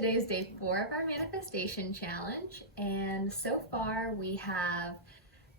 Today is day 4 of our manifestation challenge, and so far we have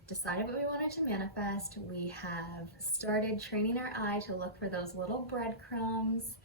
decided what we wanted to manifest. We have started training our eye to look for those little breadcrumbs.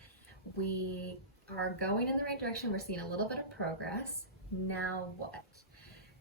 We are going in the right direction. We're seeing a little bit of progress. Now what?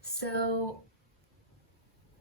So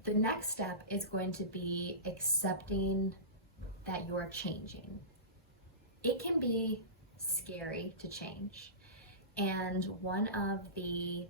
the next step is going to be accepting that you're changing. It can be scary to change. And one of the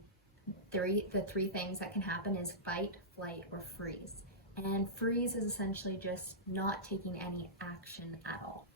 three things that can happen is fight, flight, or freeze. And freeze is essentially just not taking any action at all.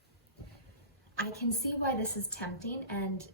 I can see why this is tempting, and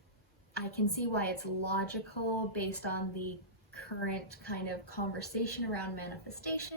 I can see why it's logical based on the current kind of conversation around manifestation,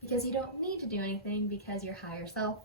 because you don't need to do anything because your higher self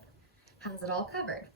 has it all covered.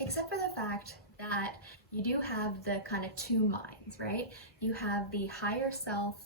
Except for the fact that you do have the kind of two minds, right? You have the higher self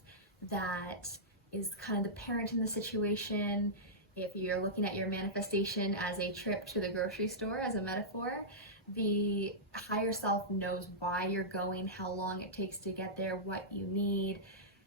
that is kind of the parent in the situation. If you're looking at your manifestation as a trip to the grocery store as a metaphor, the higher self knows why you're going, how long it takes to get there, what you need,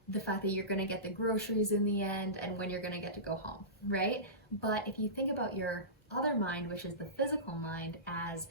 the fact that you're going to get the groceries in the end, and when you're going to get to go home, right? But if you think about your other mind, which is the physical mind, as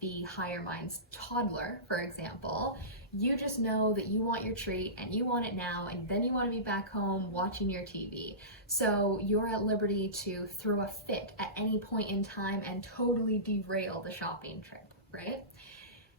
the higher mind's toddler, for example, you just know that you want your treat and you want it now, and then you want to be back home watching your TV. So you're at liberty to throw a fit at any point in time and totally derail the shopping trip, right?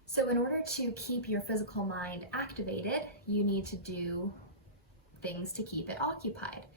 So in order to keep your physical mind activated, you need to do things to keep it occupied.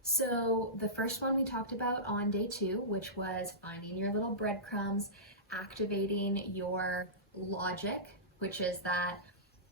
So the first one we talked about on day 2, which was finding your little breadcrumbs, activating your logic, which is that,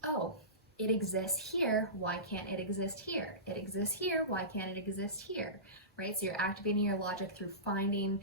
oh, it exists here, why can't it exist here? It exists here, why can't it exist here? Right? So you're activating your logic through finding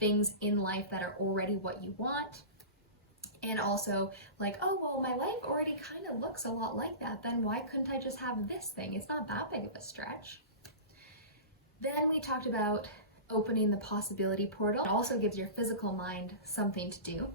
things in life that are already what you want. And also like, oh, well, my life already kind of looks a lot like that, then why couldn't I just have this thing? It's not that big of a stretch. Then we talked about opening the possibility portal. It also gives your physical mind something to do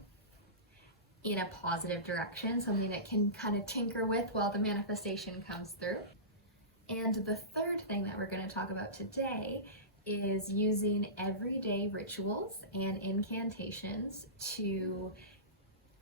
in a positive direction, something that can kind of tinker with while the manifestation comes through. And the third thing that we're going to talk about today is using everyday rituals and incantations to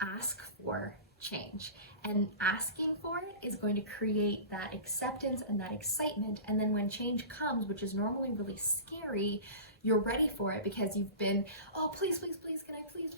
ask for change. And asking for it is going to create that acceptance and that excitement. And then when change comes, which is normally really scary, you're ready for it because you've been, oh, please, please, please, can I please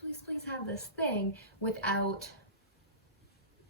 have this thing, without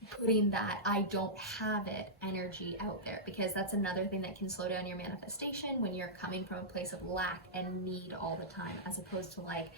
putting that I don't have it energy out there, because that's another thing that can slow down your manifestation when you're coming from a place of lack and need all the time, as opposed to like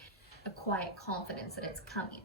a quiet confidence that it's coming.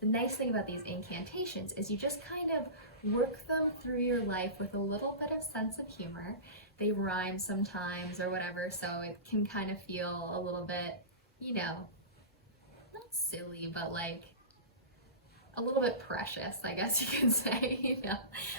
The nice thing about these incantations is you just kind of work them through your life with a little bit of sense of humor. They rhyme sometimes or whatever, so it can kind of feel a little bit, not silly, but like a little bit precious, I guess you can say,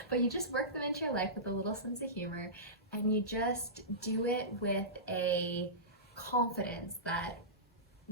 But you just work them into your life with a little sense of humor, and you just do it with a confidence that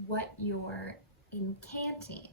what you're incanting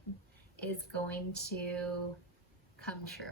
is going to come true.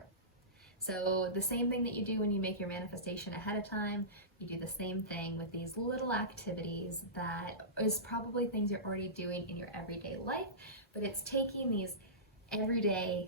So the same thing that you do when you make your manifestation ahead of time, you do the same thing with these little activities that is probably things you're already doing in your everyday life, but it's taking these everyday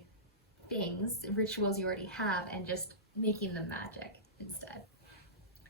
things, rituals you already have, and just making them magic instead.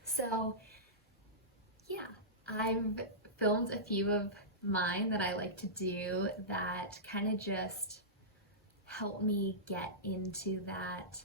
So yeah, I've filmed a few of mine that I like to do that kind of just help me get into that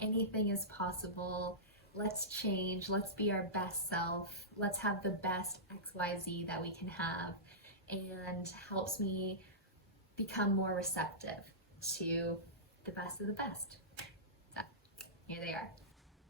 anything is possible, let's change, let's be our best self, let's have the best XYZ that we can have, and helps me become more receptive to the best of the best. So here they are.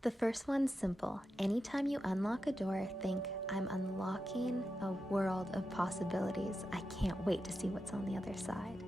The first one's simple. Anytime you unlock a door, think, I'm unlocking a world of possibilities. I can't wait to see what's on the other side.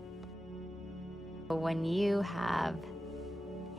When you have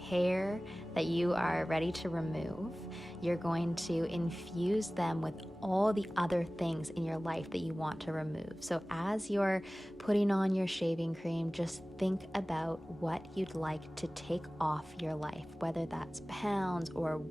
hair that you are ready to remove, you're going to infuse them with all the other things in your life that you want to remove. So as you're putting on your shaving cream, just think about what you'd like to take off your life, whether that's pounds or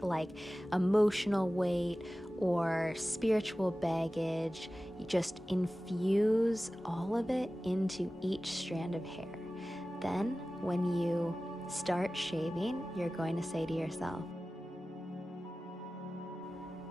like emotional weight or spiritual baggage. You just infuse all of it into each strand of hair. Then when you start shaving, you're going to say to yourself,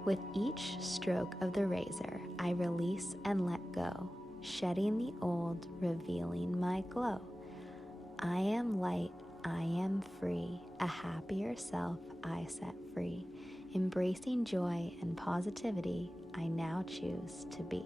with each stroke of the razor, I release and let go, shedding the old, revealing my glow. I am light, I am free, a happier self I set free. Embracing joy and positivity, I now choose to be.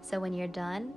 So when you're done,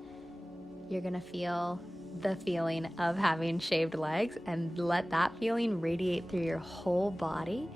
you're gonna feel the feeling of having shaved legs, and let that feeling radiate through your whole body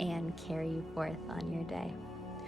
and carry you forth on your day.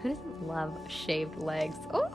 Who doesn't love shaved legs? Oh,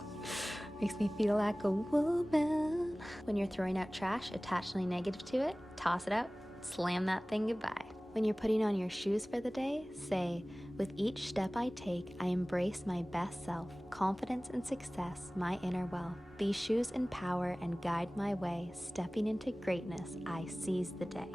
makes me feel like a woman. When you're throwing out trash, attach something negative to it, toss it out, slam that thing goodbye. When you're putting on your shoes for the day, say, with each step I take, I embrace my best self, confidence and success, my inner wealth. These shoes empower and guide my way. Stepping into greatness, I seize the day.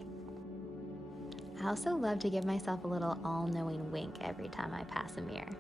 I also love to give myself a little all-knowing wink every time I pass a mirror.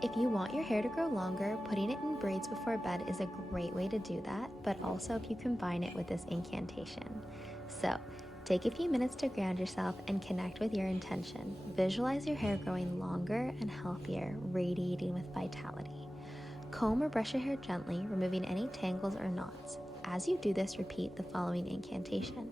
If you want your hair to grow longer, putting it in braids before bed is a great way to do that, but also if you combine it with this incantation. So, take a few minutes to ground yourself and connect with your intention. Visualize your hair growing longer and healthier, radiating with vitality. Comb or brush your hair gently, removing any tangles or knots. As you do this, repeat the following incantation.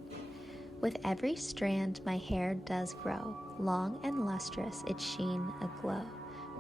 With every strand, my hair does grow, long and lustrous, its sheen aglow.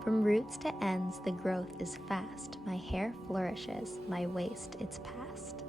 From roots to ends, the growth is fast. My hair flourishes, my waist it's past.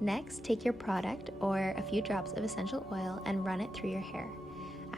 Next, take your product or a few drops of essential oil and run it through your hair.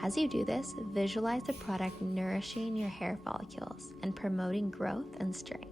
As you do this, visualize the product nourishing your hair follicles and promoting growth and strength.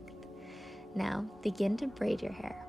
Now, begin to braid your hair.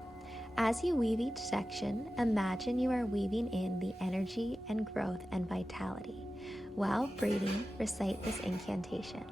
As you weave each section, imagine you are weaving in the energy and growth and vitality. While braiding, recite this incantation.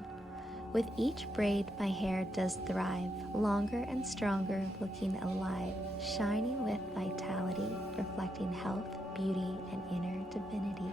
With each braid, my hair does thrive, longer and stronger, looking alive, shining with vitality, reflecting health, beauty, and inner divinity.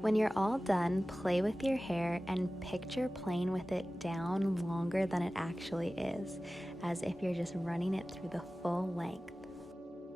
When you're all done, play with your hair and picture playing with it down longer than it actually is, as if you're just running it through the full length.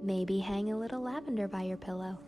Maybe hang a little lavender by your pillow.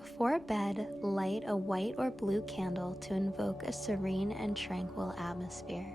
Before bed, light a white or blue candle to invoke a serene and tranquil atmosphere.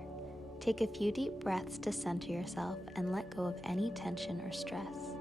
Take a few deep breaths to center yourself and let go of any tension or stress.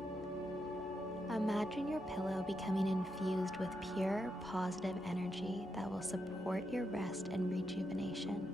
Imagine your pillow becoming infused with pure, positive energy that will support your rest and rejuvenation.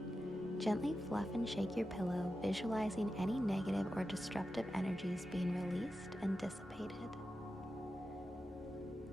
Gently fluff and shake your pillow, visualizing any negative or disruptive energies being released and dissipated.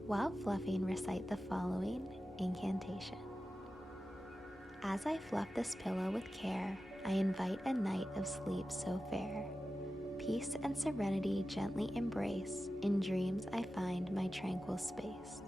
While fluffing, recite the following incantation. As I fluff this pillow with care, I invite a night of sleep so fair. Peace and serenity gently embrace. In dreams I find my tranquil space.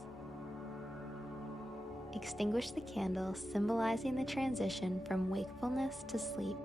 Extinguish the candle, symbolizing the transition from wakefulness to sleep.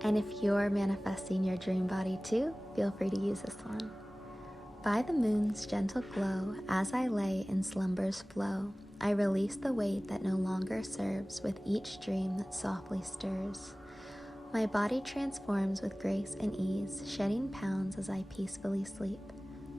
And if you're manifesting your dream body too, feel free to use this one. By the moon's gentle glow, as I lay in slumber's flow, I release the weight that no longer serves with each dream that softly stirs. My body transforms with grace and ease, shedding pounds as I peacefully sleep.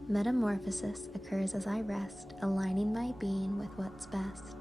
Metamorphosis occurs as I rest, aligning my being with what's best.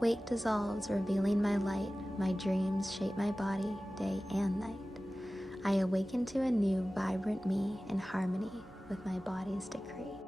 Weight dissolves, revealing my light. My dreams shape my body, day and night. I awaken to a new, vibrant me in harmony with my body's decree.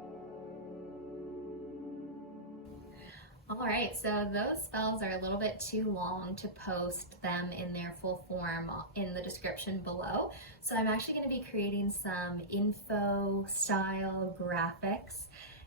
All right, so those spells are a little bit too long to post them in their full form in the description below. So I'm actually going to be creating some info style graphics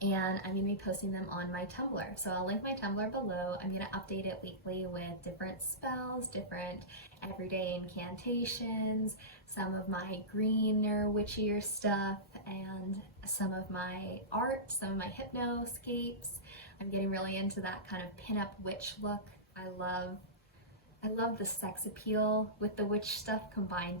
and I'm going to be posting them on my Tumblr. So I'll link my Tumblr below. I'm going to update it weekly with different spells, different everyday incantations, some of my greener, witchier stuff, and some of my art, some of my hypnoscapes. I'm getting really into that kind of pinup witch look. I love the sex appeal with the witch stuff combined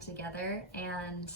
together, and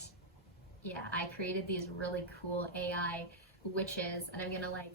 yeah, I created these really cool AI witches, and I'm gonna like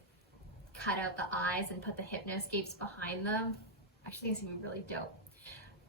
cut out the eyes and put the hypnoscapes behind them. I actually think it's gonna be really dope.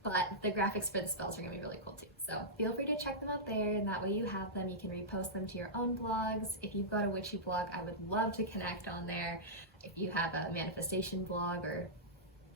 But the graphics for the spells are gonna be really cool too. So feel free to check them out there, and that way you have them. You can repost them to your own blogs. If you've got a witchy blog, I would love to connect on there. If you have a manifestation blog or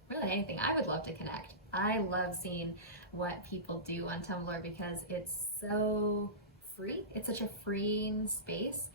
really anything, I would love to connect. I love seeing what people do on Tumblr because it's so free. It's such a freeing space.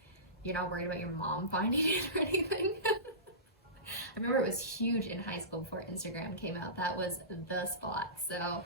You're not worried about your mom finding it or anything. I remember it was huge in high school before Instagram came out. That was the spot. So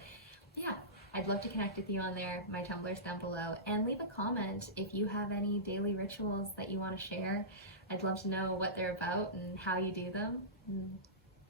yeah, I'd love to connect with you on there. My Tumblr's down below. And leave a comment if you have any daily rituals that you want to share. I'd love to know what they're about and how you do them.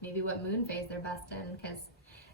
Maybe what moon phase they're best in, because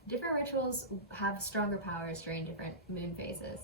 different rituals have stronger powers during different moon phases.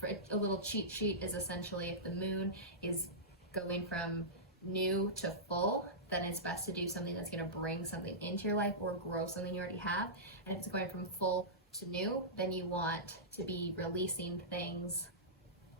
For a little cheat sheet is essentially if the moon is going from new to full, then it's best to do something that's going to bring something into your life or grow something you already have. And if it's going from full to new, then you want to be releasing things,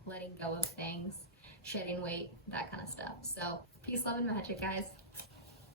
letting go of things, shedding weight, that kind of stuff. So peace, love, and magic, guys.